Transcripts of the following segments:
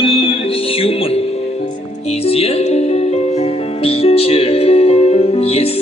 full human is a teacher. Yes,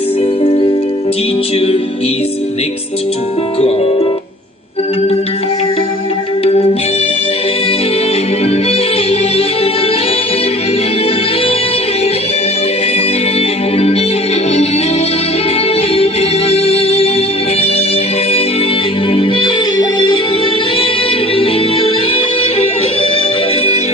teacher is next to God.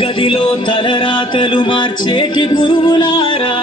గదిలో తలరాతలు మార్చేటి గురువులారా,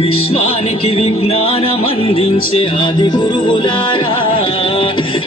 విశ్వానికి విజ్ఞానం అందించే ఆది గురువులారా.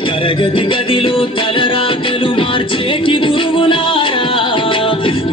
తరగతి గదిలో తలరాతలు మార్చేటి గురువులారా,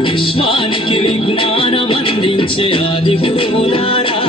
విశ్వానికి విజ్ఞానం అందించే ఆది గురువులారా.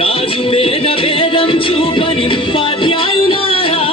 రాజు పేద భేదం చూపని ఉపాధ్యాయులారా,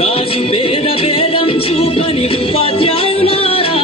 రాజు పేద భేదం చూపని ఉపాధ్యాయులారా.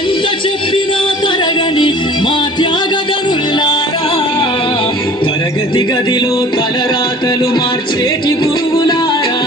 ఎంత చెప్పినా తరగని మా త్యాగధనులారా, తరగతి గదిలో తలరాతలు మార్చేటి గురువులారా,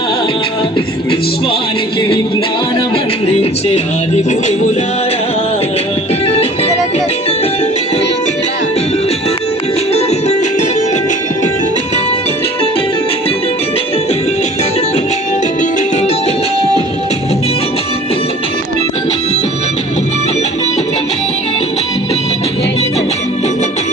విశ్వానికి విజ్ఞానం అందించే ఆది గురువులారా.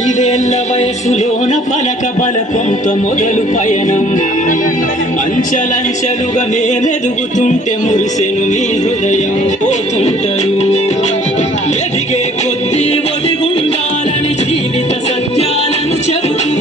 ఐదేళ్ల వయసులోన పలక బలకంత మొదలు పయనం, అంచెలంచెలుగా మేమెదుగుతుంటే మురిసెను మీ హృదయం. పోతుంటారు ఎదిగే కొద్దీ ఒదిగుండాలని జీవిత సత్యాలను చెబుతూ,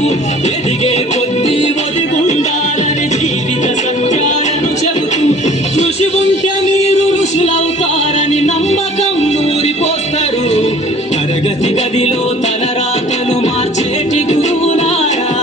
ఎదిగే కొద్దీ ఒదిగుండాలని జీవిత సత్యాలను చెబుతూ, కృషి ఉంటే మీరు ఋషులవుతారని నమ్మకం నూరిపోస్తారు. తరగతి గదిలో తలరాతలు మార్చేటి గురువులారా,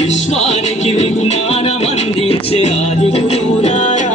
విశ్వానికి విజ్ఞానం అందించే ఆది గురువులారా.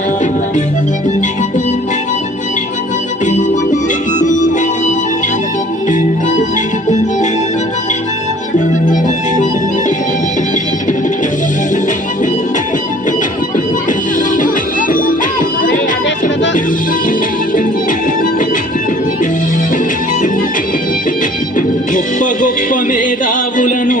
గొప్ప గొప్ప మేధావులను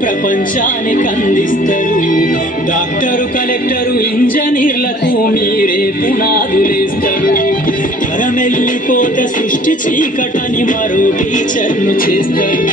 ప్రపంచానికి అందిస్తారు. డాక్టరు, కలెక్టరు, ఇంజనీర్లకు మీరే పునాదులేస్తారు. తరమెల్లిపోతే సృష్టి చీకటని మరో టీచర్ను చేస్తారు.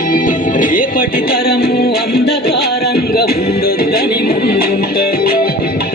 రేపటి తరము అంధకారంగా ఉండొద్దని ముందుంటారు.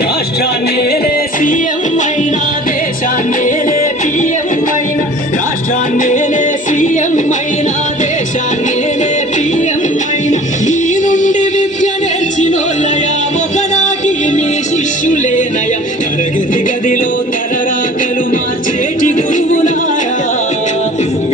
రాష్ట్రాన్నేలే సీఎం అయినా, దేశాన్నేలే పిఎం అయినా, రాష్ట్రాన్నేలే సీఎం అయినా, దేశాన్నేలే పిఎం అయినా, మీ నుండి విద్య నేర్చినోళ్ళయా, ఒకనాటి మీ శిష్యులేనయ. తరగతి గదిలో తలరాతలు మార్చేటి గురువులారా,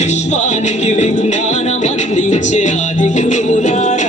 విశ్వానికి విజ్ఞానం అందించే ఆది గురువులారా.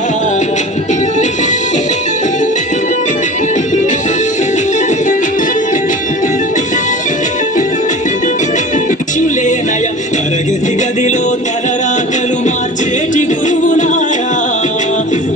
తరగతి గదిలో తలరాతలు మార్చేటి గురువులారా,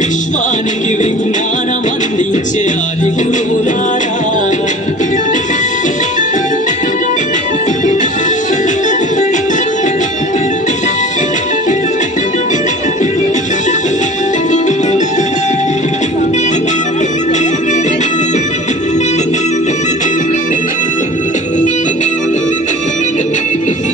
విశ్వానికి విజ్ఞానం అందించే ఆది గురువులారా.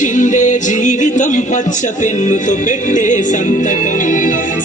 చిందే జీవితం పచ్చ పెన్నుతో పెట్టే సంతకం,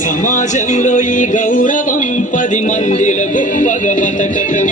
సమాజంలో ఈ గౌరవం 10 మందిల గొప్పగా బతకటం.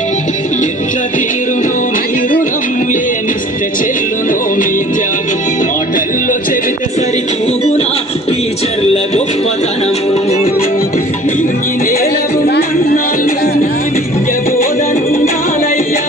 ఎట్ల తీరునో మీరు నమ్ము, ఏమిస్తే చెల్లునో మీ త్యాగం. మాటల్లో చెబితే సరితూగునా టీచర్ల గొప్పతనము. నింగి నేలవున్నన్నాళ్ళు నీ విద్య బోధనుండాలయ్యా,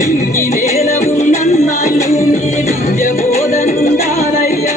నింగి నేలవున్నన్నాళ్ళు నీ విద్య బోధనుండాలయ్యా.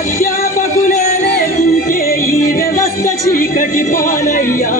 అధ్యాపకులే లేకుంటే ఈ వ్యవస్థ చీకటి పాలయ్యా.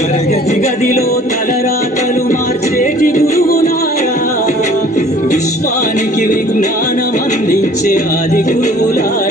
తరగతి గదిలో తలరాతలు మార్చేటి గురువులారా, విశ్వానికి విజ్ఞానం అందించే ఆది గురువులారా.